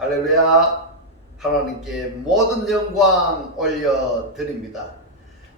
할렐루야. 하나님께 모든 영광 올려드립니다.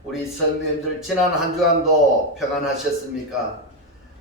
우리 성도님들 지난 한 주간도 평안하셨습니까?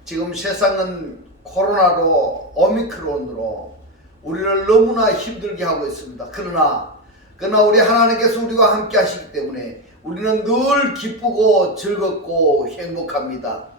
지금 세상은 코로나로 오미크론으로 우리를 너무나 힘들게 하고 있습니다. 그러나 우리 하나님께서 우리와 함께 하시기 때문에 우리는 늘 기쁘고 즐겁고 행복합니다.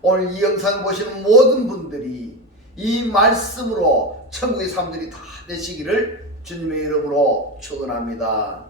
오늘 이 영상 보시는 모든 분들이 이 말씀으로 천국의 삶들이 다 되시기를 주님의 이름으로 축원합니다.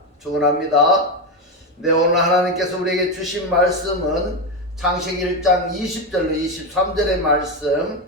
네, 오늘 하나님께서 우리에게 주신 말씀은 창세기 1장 20절로 23절의 말씀.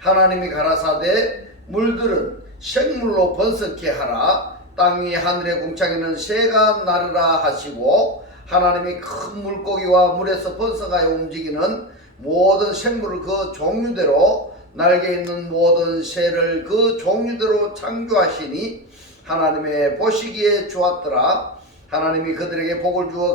하나님이 가라사대 물들은 생물로 번성케 하라. 땅 위 하늘의 궁창에는 새가 나르라 하시고, 하나님이 큰 물고기와 물에서 번성하여 움직이는 모든 생물을 그 종류대로, 날개 있는 모든 새를 그 종류대로 창조하시니 하나님의 보시기에 좋았더라. 하나님이 그들에게 복을 주어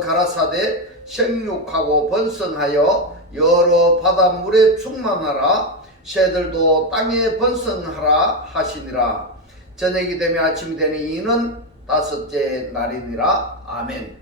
가라사대 생육하고 번성하여 여러 바닷물에 충만하라. 새들도 땅에 번성하라 하시니라. 저녁이 되며 아침이 되니 이는 다섯째 날이니라. 아멘.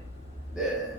네,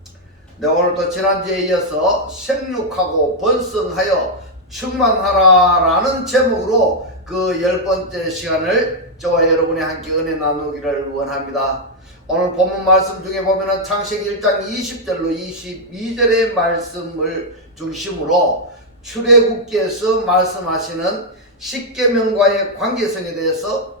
오늘도 지난주에 이어서 생육하고 번성하여 충만하라 라는 제목으로 그 10번째 시간을 저와 여러분이 함께 은혜 나누기를 원합니다. 오늘 본문 말씀 중에 보면은 창세기 1장 20절로 22절의 말씀을 중심으로 출애굽기에서 말씀하시는 십계명과의 관계성에 대해서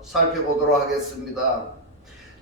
살펴보도록 하겠습니다.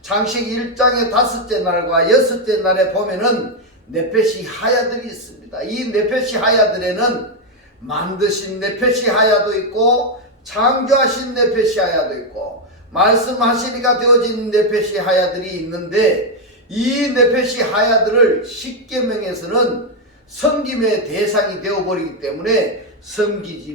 창세기 1장의 다섯째 날과 여섯째 날에 보면은 네페시 하야들이 있습니다. 이 네페시 하야들에는 만드신 네페시 하야도 있고 창조하신 네페시 하야도 있고 말씀하시니가 되어진 네페시 하야들이 있는데, 이 네페시 하야들을 십계명에서는 섬김의 대상이 되어버리기 때문에 섬기지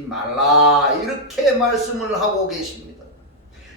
말라 이렇게 말씀을 하고 계십니다.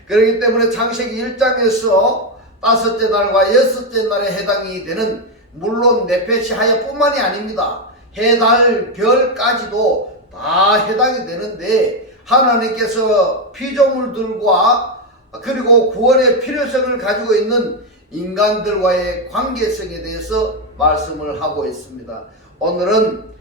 그렇기 때문에 창세기 1장에서 다섯째 날과 여섯째 날에 해당이 되는, 물론 네페시 하야뿐만이 아닙니다. 해달 별까지도 다 해당이 되는데, 하나님께서 피조물들과 그리고 구원의 필요성을 가지고 있는 인간들과의 관계성에 대해서 말씀을 하고 있습니다. 오늘은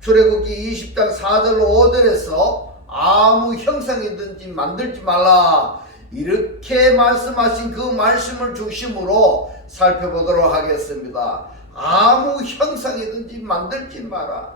출애굽기 20장 4절로 5절에서 아무 형상이든지 만들지 말라 이렇게 말씀하신 그 말씀을 중심으로 살펴보도록 하겠습니다. 아무 형상이든지 만들지 마라.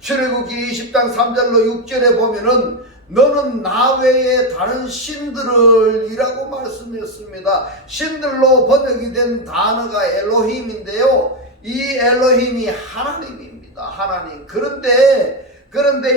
출애굽기 20장 3절로 6절에 보면은 너는 나 외에 다른 신들을 이라고 말씀했습니다. 신들로 번역이 된 단어가 엘로힘인데요, 이 엘로힘이 하나님입니다. 하나님. 그런데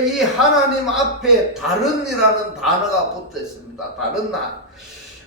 이 하나님 앞에 다른이라는 단어가 붙어 있습니다. 다른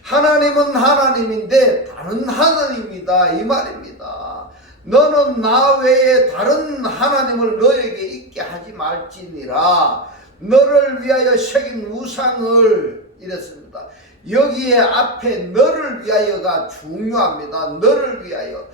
하나님은 하나님인데 다른 하나님이다 이 말입니다. 너는 나 외에 다른 하나님을 너에게 있게 하지 말지니라. 너를 위하여 새긴 우상을, 이랬습니다. 여기에 앞에 너를 위하여가 중요합니다. 너를 위하여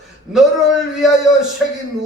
새긴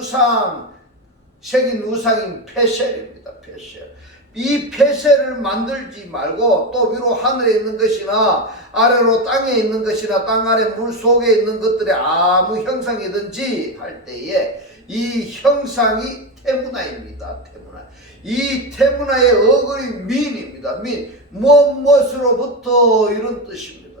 우상인 페셀입니다. 페셀. 이 페셀을 만들지 말고, 또 위로 하늘에 있는 것이나 아래로 땅에 있는 것이나 땅 아래 물 속에 있는 것들의 아무 형상이든지 할 때에 이 형상이 테무나입니다. 테무나. 이 테무나의 어근이 민입니다. 민. 무엇으로부터 이런 뜻입니다.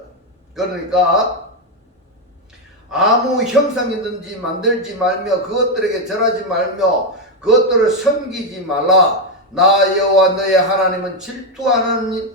그러니까 아무 형상이든지 만들지 말며 그것들에게 절하지 말며 그것들을 섬기지 말라. 나 여호와 너의 하나님은 질투하는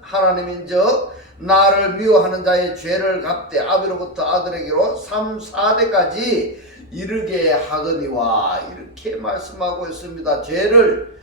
하나님인즉 나를 미워하는 자의 죄를 갚되 아비로부터 아들에게로 3, 4대까지 이르게 하거니와 이렇게 말씀하고 있습니다. 죄를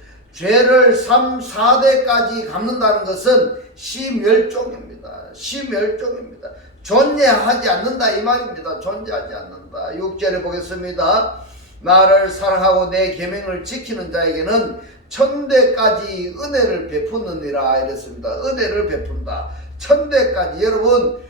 3, 4대까지 갚는다는 것은 시멸종입니다. 시멸종입니다. 존재하지 않는다 이 말입니다. 존재하지 않는다. 6절에 보겠습니다. 나를 사랑하고 내 계명을 지키는 자에게는 천대까지 은혜를 베푸느니라 이랬습니다. 은혜를 베푼다. 천대까지. 여러분,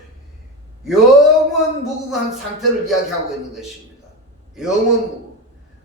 영원 무궁한 상태를 이야기하고 있는 것입니다. 영원 무궁.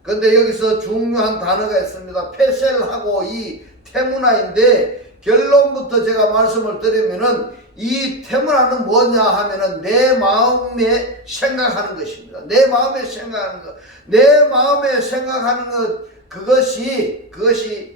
그런데 여기서 중요한 단어가 있습니다. 페셀하고 이 테무나인데, 결론부터 제가 말씀을 드리면은 이 태문화는 뭐냐 하면은 내 마음에 생각하는 것입니다. 내 마음에 생각하는 것. 내 마음에 생각하는 것, 그것이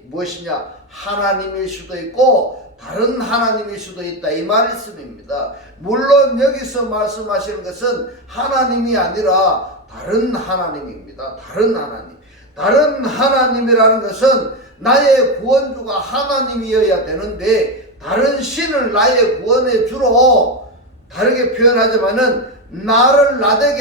무엇이냐? 하나님일 수도 있고 다른 하나님일 수도 있다, 이 말씀입니다. 물론 여기서 말씀하시는 것은 하나님이 아니라 다른 하나님입니다. 다른 하나님. 다른 하나님이라는 것은 나의 구원주가 하나님이어야 되는데 다른 신을 나의 구원의 주로, 다르게 표현하자면은 나를 나되게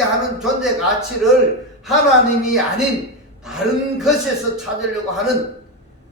하는 존재 가치를 하나님이 아닌 다른 것에서 찾으려고 하는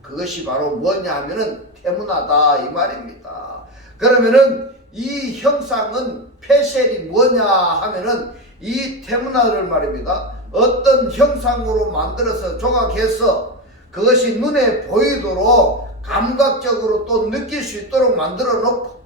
그것이 바로 뭐냐 하면은 태문화다, 이 말입니다. 그러면은 이 형상은 페셀이 뭐냐 하면은 이 태문화를 말입니다. 어떤 형상으로 만들어서 조각해서 그것이 눈에 보이도록 감각적으로 또 느낄 수 있도록 만들어 놓고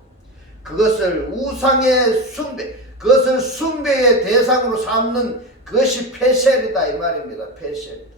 그것을 우상의 숭배, 그것을 숭배의 대상으로 삼는 그것이 페셀이다, 이 말입니다. 페셀이다.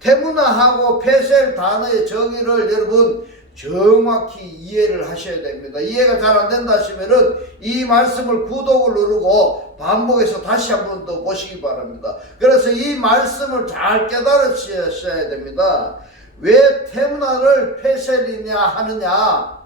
태문화하고 페셀 단어의 정의를 여러분 정확히 이해를 하셔야 됩니다. 이해가 잘 안 된다 하시면은 이 말씀을 구독을 누르고 반복해서 다시 한 번 더 보시기 바랍니다. 그래서 이 말씀을 잘 깨달으셔야 됩니다. 왜 태문화를 페셀이냐 하느냐?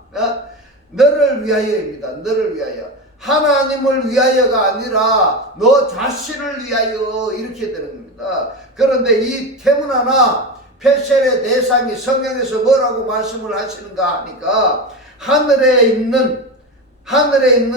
너를 위하여입니다. 너를 위하여. 하나님을 위하여가 아니라 너 자신을 위하여, 이렇게 되는 겁니다. 그런데 이 태문화나 페셀의 대상이 성경에서 뭐라고 말씀을 하시는가 하니까 하늘에 있는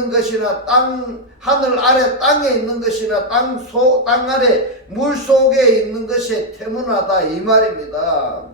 것이나 하늘 아래 땅에 있는 것이나 땅 아래 물 속에 있는 것이 태문화다, 이 말입니다.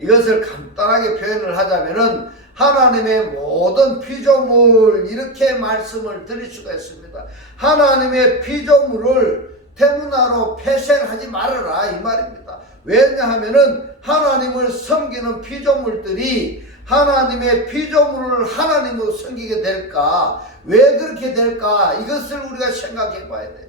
이것을 간단하게 표현을 하자면은 하나님의 모든 피조물, 이렇게 말씀을 드릴 수가 있습니다. 하나님의 피조물을 태문화로 페셀하지 말아라, 이 말입니다. 왜냐하면은 하나님을 섬기는 피조물들이 하나님의 피조물을 하나님으로 섬기게 될까? 왜 그렇게 될까? 이것을 우리가 생각해 봐야 됩니다.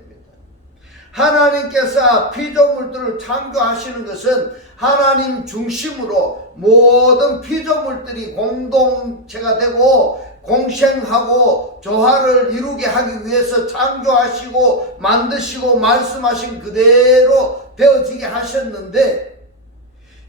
하나님께서 피조물들을 창조하시는 것은 하나님 중심으로 모든 피조물들이 공동체가 되고 공생하고 조화를 이루게 하기 위해서 창조하시고 만드시고 말씀하신 그대로 되어지게 하셨는데,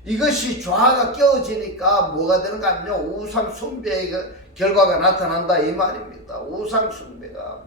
이것이 조화가 깨어지니까 뭐가 되는가 하면요, 우상 숭배의 결과가 나타난다, 이 말입니다. 우상 숭배가.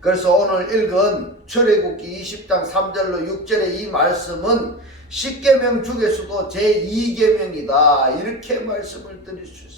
그래서 오늘 읽은 출애굽기 20장 3절로 6절의 이 말씀은 10계명 중에서도 제2계명이다, 이렇게 말씀을 드릴 수 있습니다.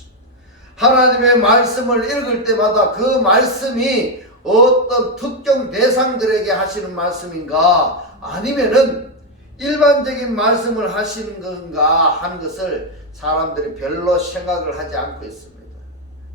하나님의 말씀을 읽을 때마다 그 말씀이 어떤 특정 대상들에게 하시는 말씀인가, 아니면은 일반적인 말씀을 하시는 건가 하는 것을 사람들이 별로 생각을 하지 않고 있습니다.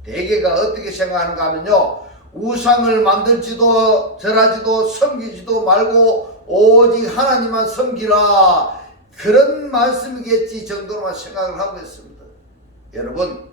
대개가 어떻게 생각하는가 하면요, 우상을 만들지도 절하지도 섬기지도 말고 오직 하나님만 섬기라, 그런 말씀이겠지 정도로만 생각을 하고 있습니다. 여러분,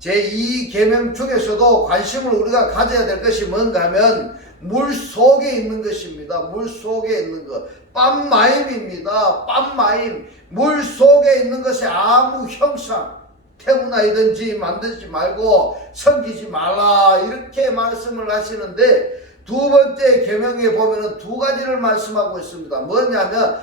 제2계명 중에서도 관심을 우리가 가져야 될 것이 뭔가 하면 물 속에 있는 것입니다. 물 속에 있는 것. 빰마임입니다. 빰마임. 물 속에 있는 것이 아무 형상, 태문화이든지 만들지 말고 섬기지 말라, 이렇게 말씀을 하시는데, 두 번째 계명에 보면은 두 가지를 말씀하고 있습니다. 뭐냐면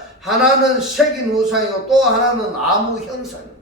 하나는 새긴 우상이고 또 하나는 아무 형상입니다.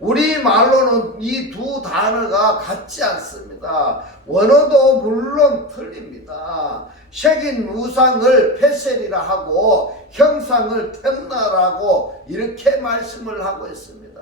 우리 말로는 이 두 단어가 같지 않습니다. 원어도 물론 틀립니다. 새긴 우상을 페셀이라 하고 형상을 태문화라고 이렇게 말씀을 하고 있습니다.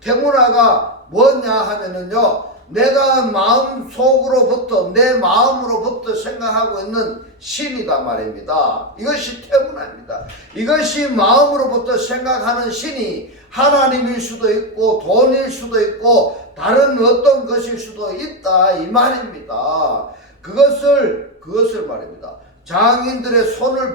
태문화가 뭐냐 하면은요, 내가 마음속으로부터, 내 마음으로부터 생각하고 있는 신이다 말입니다. 이것이 태문화입니다. 이것이 마음으로부터 생각하는 신이 하나님일 수도 있고 돈일 수도 있고 다른 어떤 것일 수도 있다, 이 말입니다. 그것을 말입니다. 장인들의 손을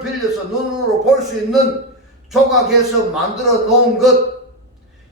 빌려서 눈으로 볼 수 있는 조각해서 만들어 놓은 것,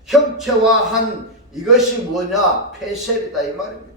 형체화한 이것이 뭐냐? 페셀이다, 이 말입니다.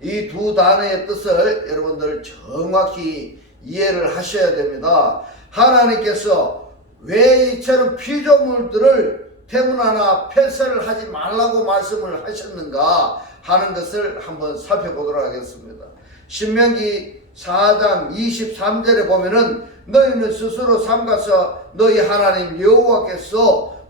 이 두 단어의 뜻을 여러분들 정확히 이해를 하셔야 됩니다. 하나님께서 왜 이처럼 피조물들을 태문화나 폐쇄를 하지 말라고 말씀을 하셨는가 하는 것을 한번 살펴보도록 하겠습니다. 신명기 4장 23절에 보면은 너희는 스스로 삼가서 너희 하나님 여호와께서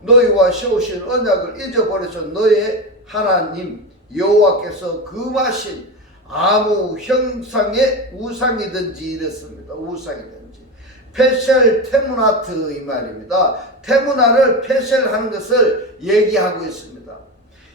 너희와 세우신 언약을 잊어버려서 너희 하나님 여호와께서 금하신 아무 형상의 우상이든지 이랬습니다. 우상이든지. 폐쇄 테무나트 이 말입니다. 테무나를 폐쇄하는 것을 얘기하고 있습니다.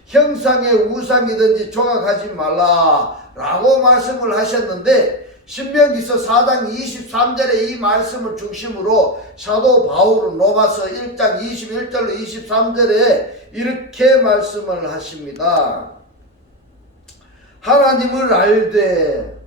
형상의 우상이든지 조각하지 말라 라고 말씀을 하셨는데 신명기서 4장 23절에 이 말씀을 중심으로 사도 바울은 로마서 1장 21절로 23절에 이렇게 말씀을 하십니다. 하나님을 알되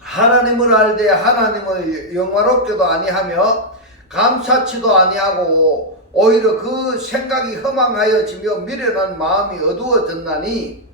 하나님을 영화롭게도 아니하며 감사치도 아니하고 오히려 그 생각이 허망하여지며 미련한 마음이 어두워졌나니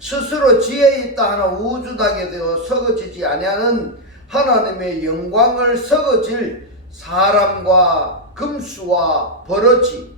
스스로 지혜 있다 하나 우주당에 되어 서거지지 아니하는 하나님의 영광을 서거질 사람과 금수와 버러지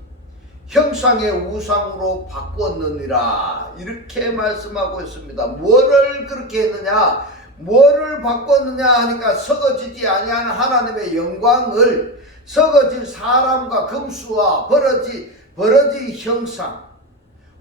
형상의 우상으로 바꿨느니라 이렇게 말씀하고 있습니다. 뭐를 그렇게 했느냐, 뭐를 바꿨느냐 하니까 서거지지 아니하는 하나님의 영광을 서거질 사람과 금수와 버러지 형상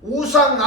우상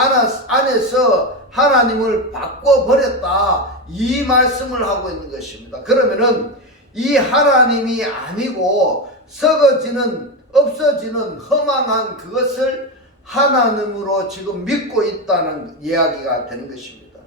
안에서 하나님을 바꿔버렸다 이 말씀을 하고 있는 것입니다. 그러면은 이 하나님이 아니고 썩어지는 없어지는 허망한 그것을 하나님으로 지금 믿고 있다는 이야기가 되는 것입니다.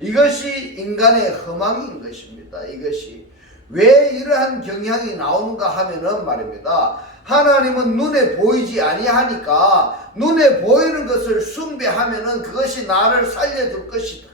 이것이 인간의 허망인 것입니다. 이것이 왜 이러한 경향이 나오는가 하면은 말입니다. 하나님은 눈에 보이지 아니하니까 눈에 보이는 것을 숭배하면은 그것이 나를 살려줄 것이다.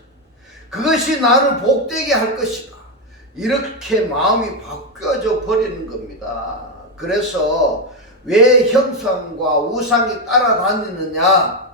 그것이 나를 복되게 할 것이다. 이렇게 마음이 바뀌어져 버리는 겁니다. 그래서 왜 형상과 우상이 따라다니느냐,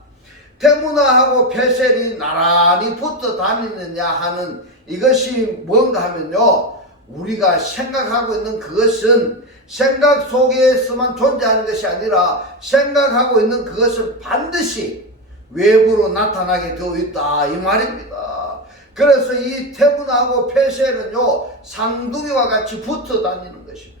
태문화하고 폐쇄이 나란히 붙어 다니느냐 하는 이것이 뭔가 하면요, 우리가 생각하고 있는 그것은 생각 속에서만 존재하는 것이 아니라 생각하고 있는 그것은 반드시 외부로 나타나게 되어 있다 이 말입니다. 그래서 이 태문하고 폐쇄는요 쌍둥이와 같이 붙어 다니는 것입니다.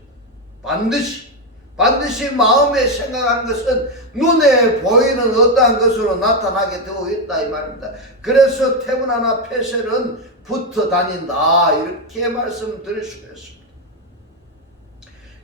반드시 마음에 생각하는 것은 눈에 보이는 어떠한 것으로 나타나게 되어 있다 이 말입니다. 그래서 태문하나 폐쇄는 붙어 다닌다 이렇게 말씀드릴 수가 있습니다.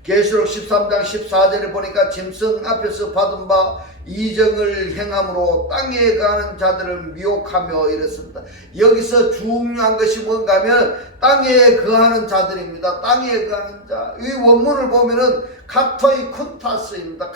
계시록 13장 14절에 보니까 짐승 앞에서 받은 바 이정을 행함으로 땅에 가는 자들을 미혹하며 이랬습니다. 여기서 중요한 것이 뭔가 하면 땅에 거하는 자들입니다. 땅에 거하는 자. 이 원문을 보면은 카토이 쿤타스입니다.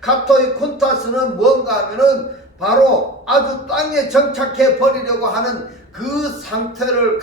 카토이 쿤타스는 뭔가 하면은 바로 아주 땅에 정착해 버리려고 하는 그 상태를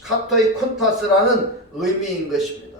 카토이 쿤타스라는 의미인 것입니다.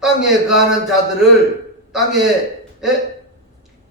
땅에 거하는 자들을 땅에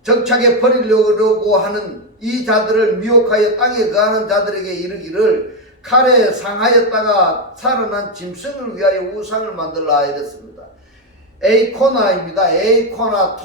정착해 버리려고 하는 이 자들을 미혹하여 땅에 거하는 자들에게 이르기를 칼에 상하였다가 살아난 짐승을 위하여 우상을 만들라 이랬습니다. 에이코나입니다. 에이코나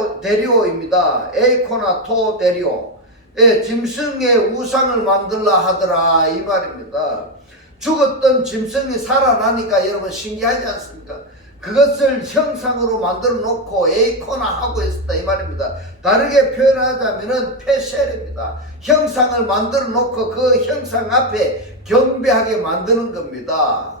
데리오입니다. 에이코나 데리오. 짐승의 우상을 만들라 하더라 이 말입니다. 죽었던 짐승이 살아나니까 여러분 신기하지 않습니까? 그것을 형상으로 만들어 놓고 에이코나 하고 있었다 이 말입니다. 다르게 표현하자면은 폐쇄입니다. 형상을 만들어 놓고 그 형상 앞에 경배하게 만드는 겁니다.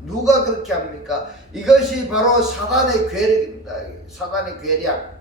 누가 그렇게 합니까? 이것이 바로 사단의 괴력입니다. 사단의 괴력.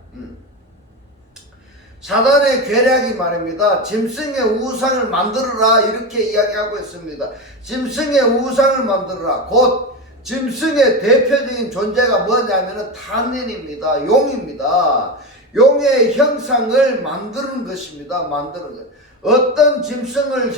사단의 괴력이 말입니다. 짐승의 우상을 만들어라 이렇게 이야기하고 있습니다. 짐승의 우상을 만들어라. 곧 짐승의 대표적인 존재가 뭐냐면 탄닌입니다. 용입니다. 용의 형상을 만드는 것입니다. 만드는 것. 어떤 짐승을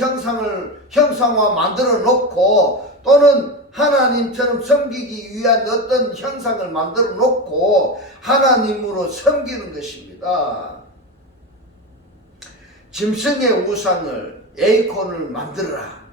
형상화 만들어 놓고 또는 하나님처럼 섬기기 위한 어떤 형상을 만들어 놓고 하나님으로 섬기는 것입니다. 짐승의 우상을 에이콘을 만들어라.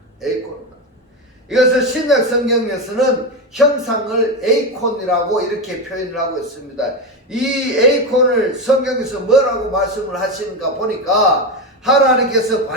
이것을 신약 성경에서는 형상을 에이콘이라고 이렇게 표현을 하고 있습니다. 이 에이콘을 성경에서 뭐라고 말씀을 하시는가 보니까 하나님께서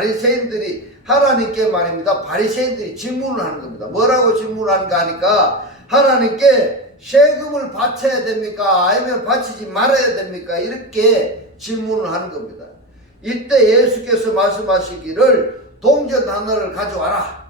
하나님께 말입니다. 바리새인들이 질문을 하는 겁니다. 뭐라고 질문을 하는가 하니까 하나님께 세금을 바쳐야 됩니까? 아니면 바치지 말아야 됩니까? 이렇게 질문을 하는 겁니다. 이때 예수께서 말씀하시기를 동전 하나를 가져와라.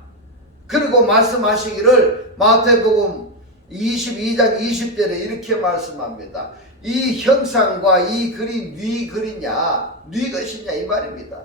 그리고 말씀하시기를 마태복음 22장 20절에 이렇게 말씀합니다. 이 형상과 이 글이 네 글이냐 네 것이냐 이 말입니다.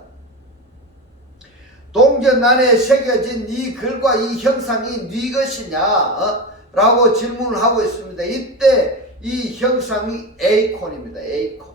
동전 안에 새겨진 이 글과 이 형상이 네 것이냐 라고 질문을 하고 있습니다. 이때 이 형상이 에이콘입니다. 에이콘.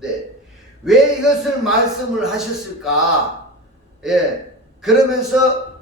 네. 왜 이것을 말씀을 하셨을까? 예. 그러면서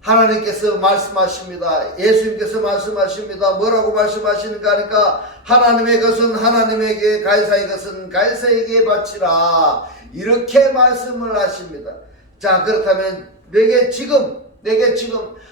하나님께서 말씀하십니다. 예수님께서 말씀하십니다. 뭐라고 말씀하시는가 하니까 하나님의 것은 하나님에게, 가이사의 것은 가이사에게 바치라. 이렇게 말씀을 하십니다. 자, 그렇다면 내게 지금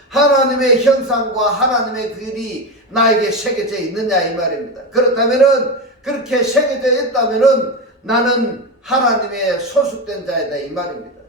하나님의 형상과 하나님의 글이 나에게 새겨져 있느냐 이 말입니다. 그렇다면은 그렇게 새겨져 있다면은 나는 하나님의 소속된 자이다 이 말입니다.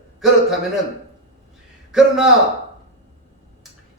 그러나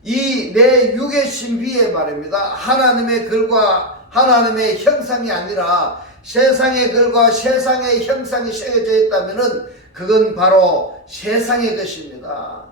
이 내 육의 신비에 말입니다. 하나님의 글과 하나님의 형상이 아니라 세상의 글과 세상의 형상이 새겨져 있다면은 그건 바로 세상의 것입니다.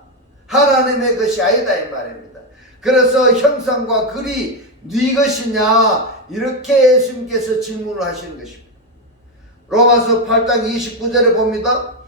하나님의 것이 아니다 이 말입니다. 그래서 형상과 글이 네 것이냐 이렇게 예수님께서 질문을 하시는 것입니다. 로마서 8장 29절에 봅니다.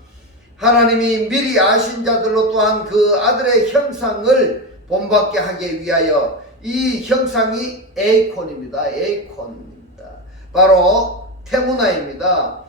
하나님이 미리 아신 자들로 또한 그 아들의 형상을 본받게 하기 위하여 이 형상이 에이콘입니다. 에이콘입니다. 바로 테무나입니다.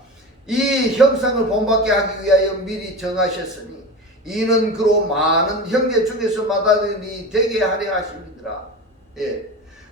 이 형상을 본받게 하기 위하여 미리 정하셨으니 이는 그로 많은 형제 중에서 마다들이 되게 하려 하심이더라. 예.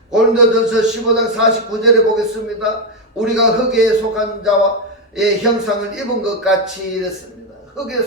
고린도전서 15장 49절에 보겠습니다. 우리가 흙에 속한 자의 형상을 입은 것 같이 이랬습니다. 흙에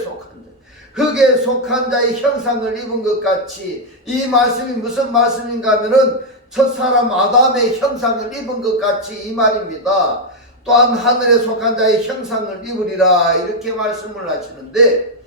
속한 자의 형상을 입은 것 같이. 이 말씀이 무슨 말씀인가 하면은 첫사람 아담의 형상을 입은 것 같이 이 말입니다. 또한 하늘에 속한 자의 형상을 입으리라 이렇게 말씀을 하시는데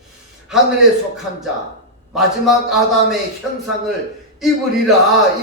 하늘에 속한 자 마지막 아담의 형상을 입으리라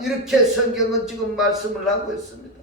이렇게 성경은 지금 말씀을 하고 있습니다.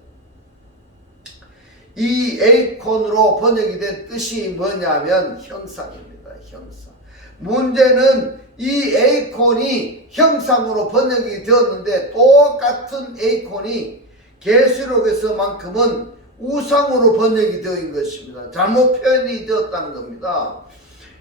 이 에이콘으로 번역이 된 뜻이 뭐냐면 형상입니다. 형상. 문제는 이 에이콘이 형상으로 번역이 되었는데 똑같은 에이콘이 계시록에서만큼은 우상으로 번역이 되어있는 것입니다. 잘못 표현이 되었다는 겁니다.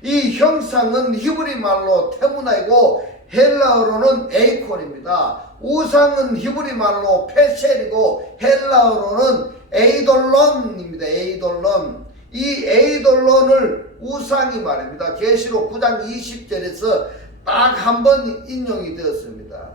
이 형상은 히브리 말로 테무나이고 헬라어로는 에이콘입니다. 우상은 히브리 말로 페셀이고 헬라어로는 에이돌론입니다. 에이돌론. 이 에이돌론을 우상이 말입니다. 계시록 9장 20절에서 딱 한 번 인용이 되었습니다.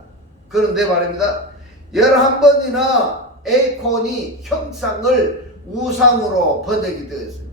그런데 말입니다. 11번이나 에이콘이 형상을 우상으로 번역이 되었습니다.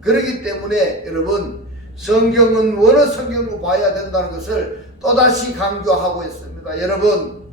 그렇기 때문에 여러분 성경은 원어 성경으로 봐야 된다는 것을 또다시 강조하고 있습니다. 여러분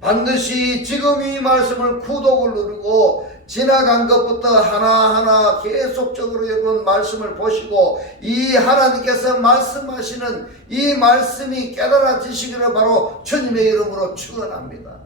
반드시 지금 이 말씀을 구독을 누르고 지나간 것부터 하나하나 계속적으로 여러분 말씀을 보시고 이 하나님께서 말씀하시는 이 말씀이 깨달아지시기를 바로 주님의 이름으로 축원합니다.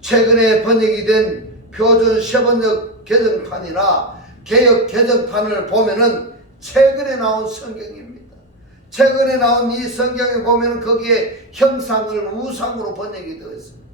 최근에 번역이 된 표준 세번역 개정판이나 개역 개정판을 보면은 최근에 나온 성경입니다. 최근에 나온 이 성경에 보면은 거기에 형상을 우상으로 번역이 되어 있습니다.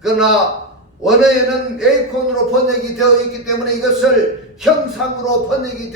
그러나 원어에는 에이콘으로 번역이 되어 있기 때문에 이것을 형상으로 번역이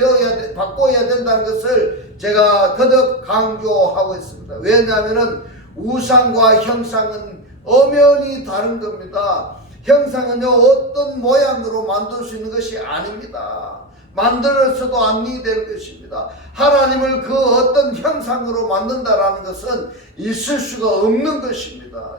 바꿔야 된다는 것을 제가 거듭 강조하고 있습니다. 왜냐하면은 우상과 형상은 엄연히 다른 겁니다. 형상은요 어떤 모양으로 만들 수 있는 것이 아닙니다. 만들어서도 안 되는 것입니다. 하나님을 그 어떤 형상으로 만든다라는 것은 있을 수가 없는 것입니다.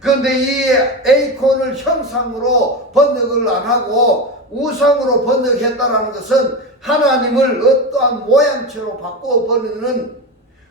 그런데 이 에이콘을 형상으로 번역을 안 하고 우상으로 번역했다라는 것은 하나님을 어떠한 모양체로 바꿔버리는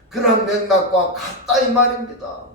그런 맥락과 같다 이 말입니다.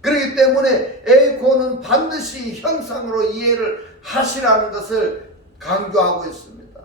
그렇기 때문에 에이코는 반드시 형상으로 이해를 하시라는 것을 강조하고 있습니다.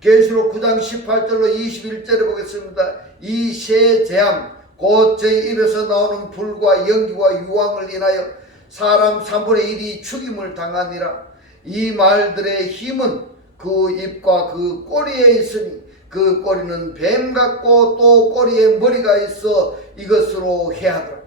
계시록 9장 18절로 21절에 보겠습니다. 이 세 재앙 곧 저희 입에서 나오는 불과 연기와 유황을 인하여 사람 3분의 1이 죽임을 당하니라. 이 말들의 힘은 그 입과 그 꼬리에 있으니 그 꼬리는 뱀 같고 또 꼬리에 머리가 있어 이것으로 해하더라.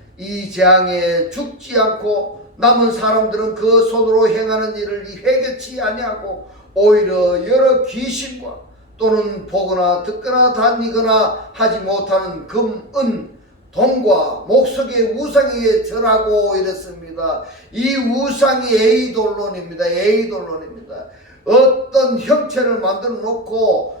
이 재앙에 죽지 않고 남은 사람들은 그 손으로 행하는 일을 회개치 아니하고 오히려 여러 귀신과 또는 보거나 듣거나 다니거나 하지 못하는 금, 은, 동과 목석의 우상에게 절하고 이랬습니다. 이 우상이 에이돌론입니다. 에이돌론입니다. 어떤 형체를 만들어 놓고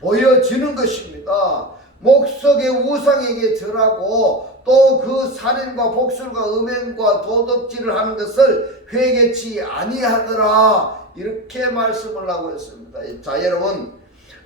보여지는 것입니다. 목석의 우상에게 절하고 또 그 살인과 복술과 음행과 도덕질을 하는 것을 회개치 아니하더라. 이렇게 말씀을 하고 있습니다. 자, 여러분,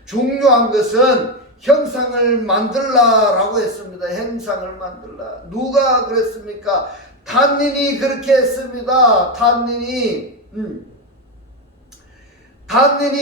중요한 것은 형상을 만들라라고 했습니다. 형상을 만들라. 누가 그랬습니까? 탄닌이 그렇게 했습니다. 탄닌이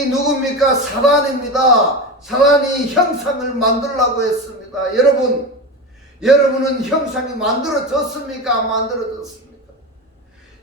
누굽니까? 사단입니다. 사단이 형상을 만들라고 했습니다. 여러분은 형상이 만들어졌습니까? 안 만들어졌습니까?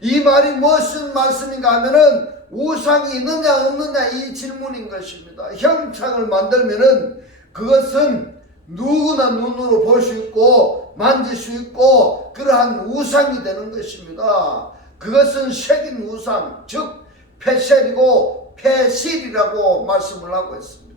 이 말이 무슨 말씀인가 하면은 우상이 있느냐 없느냐 이 질문인 것입니다. 형상을 만들면은 그것은 누구나 눈으로 볼 수 있고 만질 수 있고 그러한 우상이 되는 것입니다. 그것은 새긴 우상, 즉 페셀이고 페실이라고 말씀을 하고 있습니다.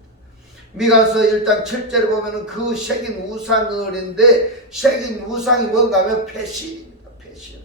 미가서 1장 7절에 보면은 그 새긴 우상을인데 새긴 우상이 뭔가 하면 페실입니다. 페실.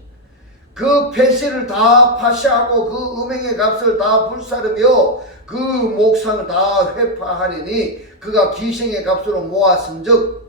그 페실을 다 파시하고 그 음행의 값을 다 불사르며 그 목상을 다 회파하리니 그가 기생의 값으로 모았은즉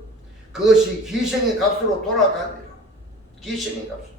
그것이 기생의 값으로 돌아가니라. 기생의 값으로.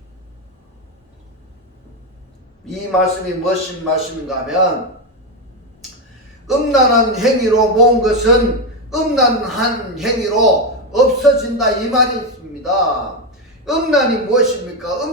이 말씀이 무슨 말씀인가 하면 음란한 행위로 모은 것은 음란한 행위로 없어진다 이 말이 있습니다. 음란이 무엇입니까?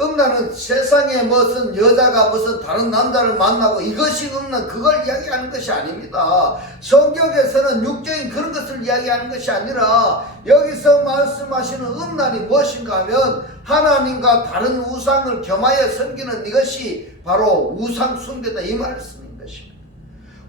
음란은 세상에 무슨 여자가 무슨 다른 남자를 만나고 이것이 음란, 그걸 이야기하는 것이 아닙니다. 성경에서는 육적인 그런 것을 이야기하는 것이 아니라 여기서 말씀하시는 음란이 무엇인가 하면 하나님과 다른 우상을 겸하여 섬기는 이것이 바로 우상 숭배다 이 말씀인 것입니다.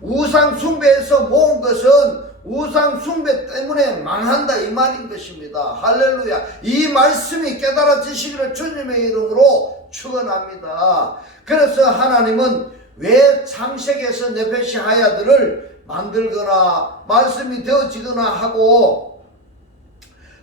우상 숭배에서 모은 것은 우상 숭배 때문에 망한다 이 말인 것입니다. 할렐루야. 이 말씀이 깨달아지시기를 주님의 이름으로 축원합니다. 그래서 하나님은 왜 창세기에서 네페시 하야들을 만들거나 말씀이 되어지거나 하고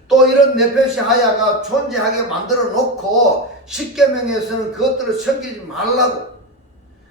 또 이런 네페시 하야가 존재하게 만들어 놓고 십계명에서는 그것들을 섬기지 말라고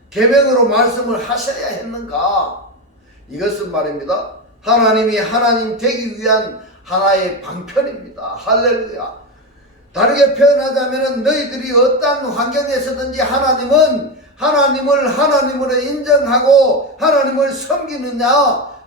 계명으로 말씀을 하셔야 했는가? 이것은 말입니다. 하나님이 하나님 되기 위한 하나의 방편입니다. 할렐루야. 다르게 표현하자면 너희들이 어떠한 환경에서든지 하나님을 하나님으로 인정하고 하나님을 섬기느냐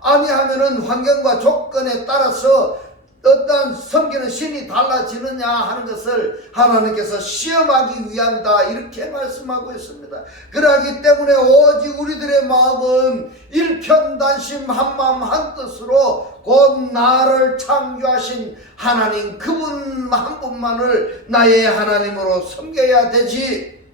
아니하면은 환경과 조건에 따라서 어떠한 섬기는 신이 달라지느냐 하는 것을 하나님께서 시험하기 위함이다 이렇게 말씀하고 있습니다. 그러기 때문에 오직 우리들의 마음은 일편단심 한마음 한뜻으로 곧 나를 창조하신 하나님 그분 한 분만을 나의 하나님으로 섬겨야 되지.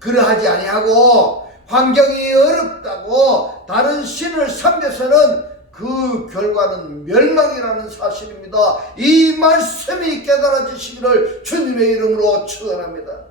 그러하지 아니하고 환경이 어렵다고 다른 신을 섬겨서는 그 결과는 멸망이라는 사실입니다. 이 말씀이 깨달아지시기를 주님의 이름으로 축원합니다.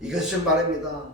이것을 말입니다.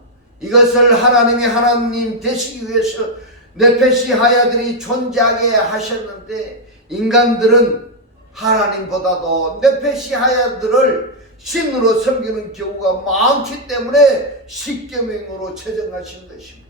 이것을 하나님이 하나님 되시기 위해서 네페시 하야들이 존재하게 하셨는데 인간들은 하나님보다도 네페시 하야들을 신으로 섬기는 경우가 많기 때문에 십계명으로 제정하신 것입니다.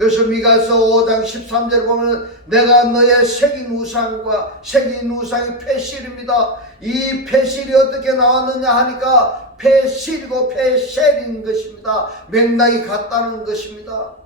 그래서 미가서 5장 13절 보면 내가 너의 새긴 우상이 페실입니다. 이 페실이 어떻게 나왔느냐 하니까 페실이고 페셀인 것입니다. 맥락이 같다는 것입니다.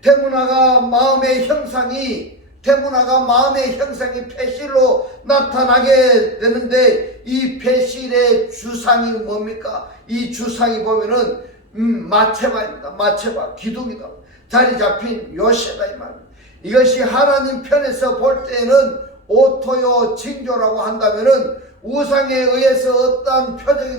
태문화가 마음의 형상이 태문화가 마음의 형상이 폐실로 나타나게 되는데 이 폐실의 주상이 뭡니까? 이 주상이 보면은 마체바입니다. 마체바, 기둥이다. 자리 잡힌 요새다 이 말입니다. 이것이 하나님 편에서 볼 때는 오토요 징조라고 한다면은 우상에 의해서 어떠한 표적이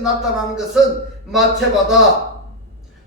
나타나는 것은 마체바다,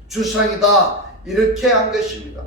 주상이다, 이렇게 한 것입니다.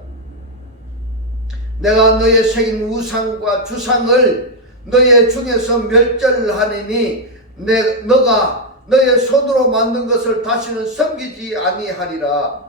내가 너의 새긴 우상과 주상을 너의 중에서 멸절하리니 너가 너의 손으로 만든 것을 다시는 섬기지 아니하리라.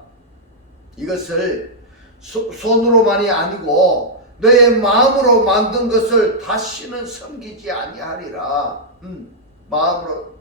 이것을 손으로만이 아니고 너의 마음으로 만든 것을 다시는 섬기지 아니하리라. 마음으로.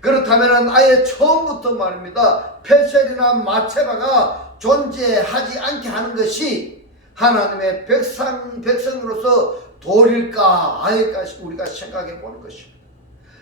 그렇다면 아예 처음부터 말입니다. 페셀이나 마체바가 존재하지 않게 하는 것이 하나님의 백성으로서 도리일까 아닐까 우리가 생각해 보는 것입니다.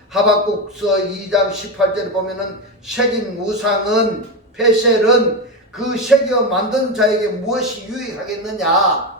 하박국서 2장 18절에 보면은 새긴 우상은, 페셀은 그 새겨 만든 자에게 무엇이 유익하겠느냐.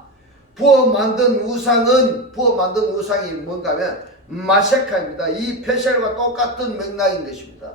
부어 만든 우상이 뭔가 하면 마세카입니다. 이 페셀과 똑같은 맥락인 것입니다.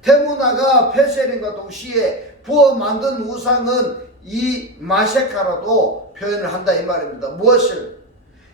태문화가 페셀인과 동시에 부어 만든 우상은 이 마세카라도 표현을 한다 이 말입니다. 무엇을?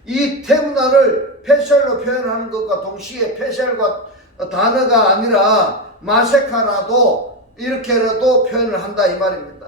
이 태문화를 페셀로 표현하는 것과 동시에 페셀과 단어가 아니라 마세카라도 이렇게라도 표현을 한다 이 말입니다.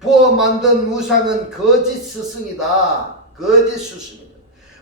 부어 만든 우상은 거짓 스승이다. 거짓 스승이다.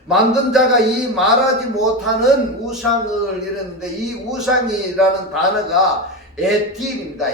만든 자가 이 말하지 못하는 우상을 이랬는데 이 우상이라는 단어가 에틸입니다.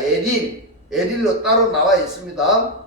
에릴로 따로 나와 있습니다.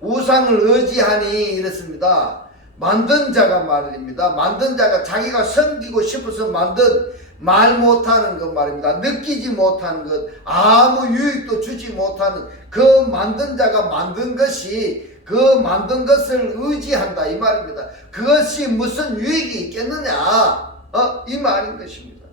우상을 의지하니 이렇습니다. 만든 자가 말입니다. 만든 자가 자기가 섬기고 싶어서 만든 말 못하는 것 말입니다. 느끼지 못하는 것, 아무 유익도 주지 못하는 그 만든 자가 만든 것이 그 만든 것을 의지한다 이 말입니다. 그것이 무슨 유익이 있겠느냐 이 말인 것입니다.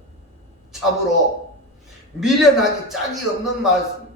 참으로 미련하기 짝이 없는 말씀.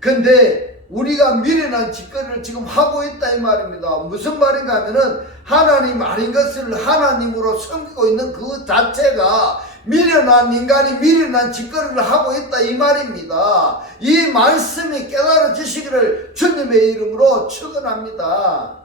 근데 우리가 미련한 짓거리를 지금 하고 있다 이 말입니다. 무슨 말인가 하면은 하나님 아닌 것을 하나님으로 섬기고 있는 그 자체가 미련한 인간이 미련한 짓거리를 하고 있다 이 말입니다. 이 말씀이 깨달아지시기를 주님의 이름으로 축원합니다.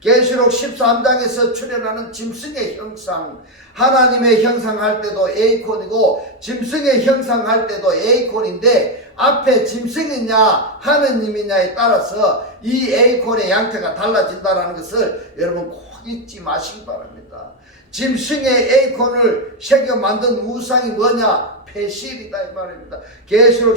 계시록 13장에서 출현하는 짐승의 형상, 하나님의 형상할 때도 에이콘이고 짐승의 형상할 때도 에이콘인데 앞에 짐승이냐 하느님이냐에 따라서 이 에이콘의 양태가 달라진다는 것을 여러분 꼭 잊지 마시기 바랍니다. 짐승의 에이콘을 새겨 만든 우상이 뭐냐? 페실이다 이 말입니다. 계시록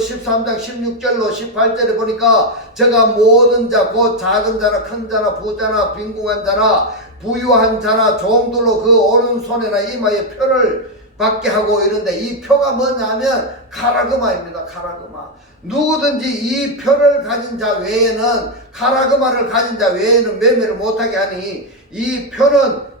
13장 16절로 18절에 보니까 저가 모든 자 곧 작은 자나 큰 자나 부자나 빈궁한 자나 부유한 자나 종들로 그 오른손이나 이마에 표를 받게 하고 이런데 이 표가 뭐냐면 카라그마입니다. 카라그마. 누구든지 이 표를 가진 자 외에는 카라그마를 가진 자 외에는 매매를 못하게 하니 이 표는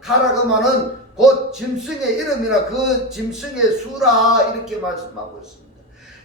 카라그마는 곧 짐승의 이름이나 그 짐승의 수라 이렇게 말씀하고 있습니다.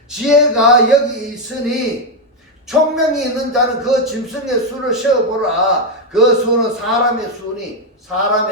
지혜가 여기 있으니 총명이 있는 자는 그 짐승의 수를 세어보라. 그 수는 사람의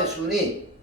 수니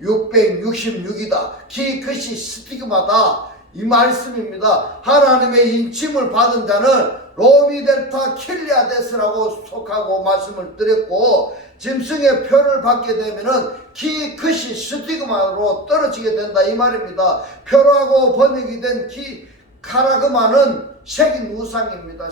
666이다. 키 끝이 스티그마다 이 말씀입니다. 하나님의 인침을 받은 자는 로미델타 킬리아데스라고 속하고 말씀을 드렸고 짐승의 표를 받게 되면은 키 끝이 스티그마로 떨어지게 된다 이 말입니다. 표라고 번역이 된 키 카라그마는 새긴 우상입니다.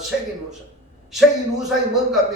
새긴 우상이 뭔가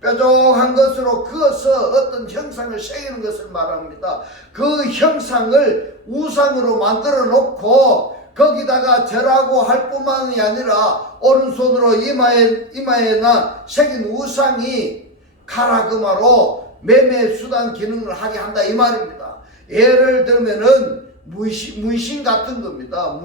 뾰족한 것으로 그어서 어떤 형상을 새기는 것을 말합니다. 그 형상을 우상으로 만들어 놓고 거기다가 절하고 할 뿐만이 아니라 오른손으로 이마에나 새긴 우상이 카라그마로 매매 수단 기능을 하게 한다 이 말입니다. 예를 들면은 문신 같은 겁니다.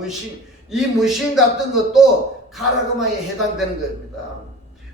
이 문신 같은 것도 카라그마에 해당되는 겁니다.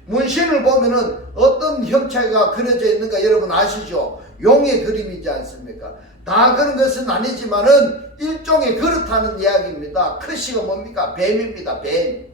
문신을 보면은 어떤 형체가 그려져 있는가 여러분 아시죠? 용의 그림이지 않습니까? 다 그런 것은 아니지만은 일종의 그렇다는 이야기입니다. 크시가 뭡니까? 뱀입니다. 뱀.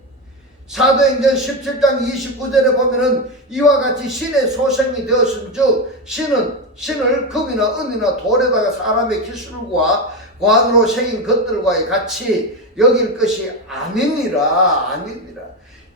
사도행전 17장 29절에 보면은 이와 같이 신의 소생이 되었은즉 신은 신을 금이나 은이나 돌에다가 사람의 기술과 관으로 새긴 것들과의 같이 여길 것이 아니니라.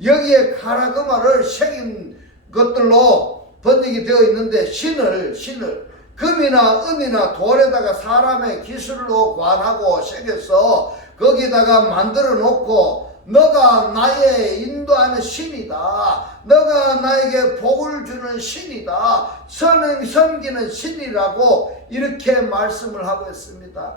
여기에 카라그마를 새긴 것들로 번역이 되어 있는데 신을 금이나 은이나 돌에다가 사람의 기술로 관하고 새겨서 거기다가 만들어 놓고 너가 나의 인도하는 신이다. 너가 나에게 복을 주는 신이다. 섬기는 신이라고 이렇게 말씀을 하고 있습니다.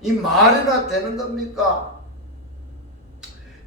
이 말이나 되는 겁니까?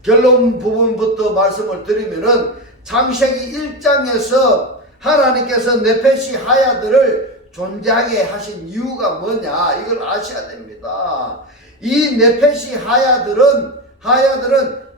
결론 부분부터 말씀을 드리면은 창세기 1장에서 하나님께서 네페시 하야들을 존재하게 하신 이유가 뭐냐, 이걸 아셔야 됩니다. 이 네페시 하야들은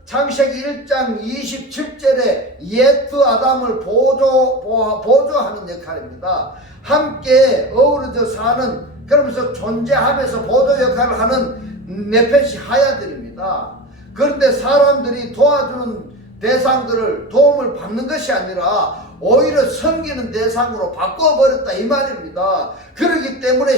창세기 1장 27절에 옛 아담을 보조하는 역할입니다. 함께 어우러져 사는, 그러면서 존재하면서 보조 역할을 하는 네페시 하야들입니다. 그런데 사람들이 도와주는 대상들을 도움을 받는 것이 아니라 오히려 섬기는 대상으로 바꿔버렸다 이 말입니다. 그렇기 때문에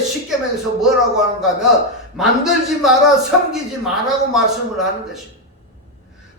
십계명에서 뭐라고 하는가 하면 만들지 마라, 섬기지 마라고 말씀을 하는 것입니다.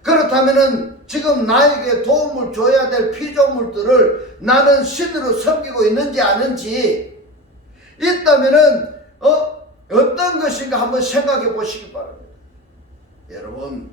그렇다면은 지금 나에게 도움을 줘야 될 피조물들을 나는 신으로 섬기고 있는지 아닌지 있다면은 어떤 것인가 한번 생각해 보시기 바랍니다. 여러분,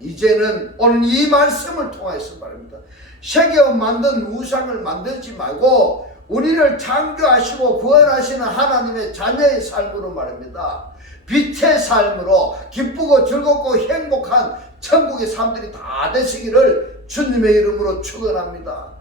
이제는 오늘 이 말씀을 통해서 말입니다. 새겨 만든 우상을 만들지 말고 우리를 창조하시고 구원하시는 하나님의 자녀의 삶으로 말입니다. 빛의 삶으로 기쁘고 즐겁고 행복한 천국의 삶들이 다 되시기를 주님의 이름으로 축원합니다.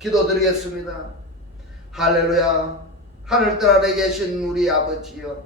기도드리겠습니다. 할렐루야. 하늘들 아래 계신 우리 아버지여,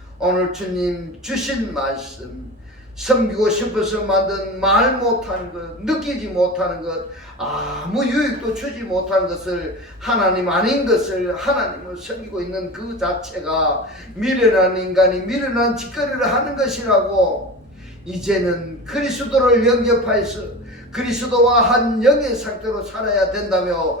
오늘 주님 주신 말씀, 섬기고 싶어서 만든 말 못하는 것, 느끼지 못하는 것, 아무 유익도 주지 못한 것을, 하나님 아닌 것을 하나님을 섬기고 있는 그 자체가 미련한 인간이 미련한 짓거리를 하는 것이라고, 이제는 그리스도를 영접하여서 그리스도와 한 영의 상태로 살아야 된다며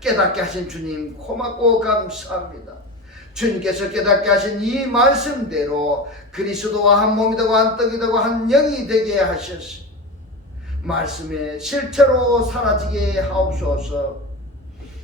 깨닫게 하신 주님 고맙고 감사합니다. 주님께서 깨닫게 하신 이 말씀대로 그리스도와 한 몸이 되고 한 떡이 되고 한 영이 되게 하셨습니다. 말씀의 실체로 사라지게 하옵소서.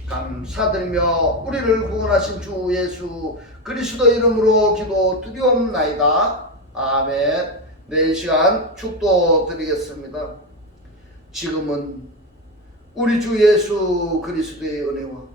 감사드리며 우리를 구원하신 주 예수 그리스도 이름으로 기도드리옵나이다. 아멘. 내일 시간 축도 드리겠습니다. 지금은 우리 주 예수 그리스도의 은혜와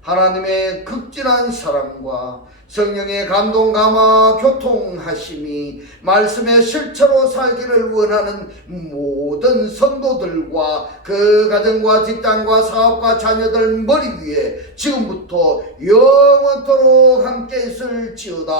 하나님의 극진한 사랑과 성령의 감동 감화 교통하심이 말씀의 실체로 살기를 원하는 모든 성도들과 그 가정과 직장과 사업과 자녀들 머리 위에 지금부터 영원토록 함께 있을지어다.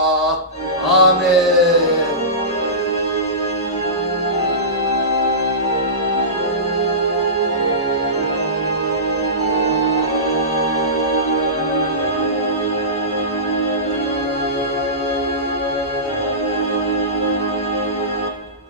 아멘.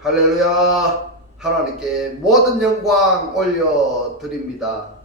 할렐루야. 하나님께 모든 영광 올려드립니다.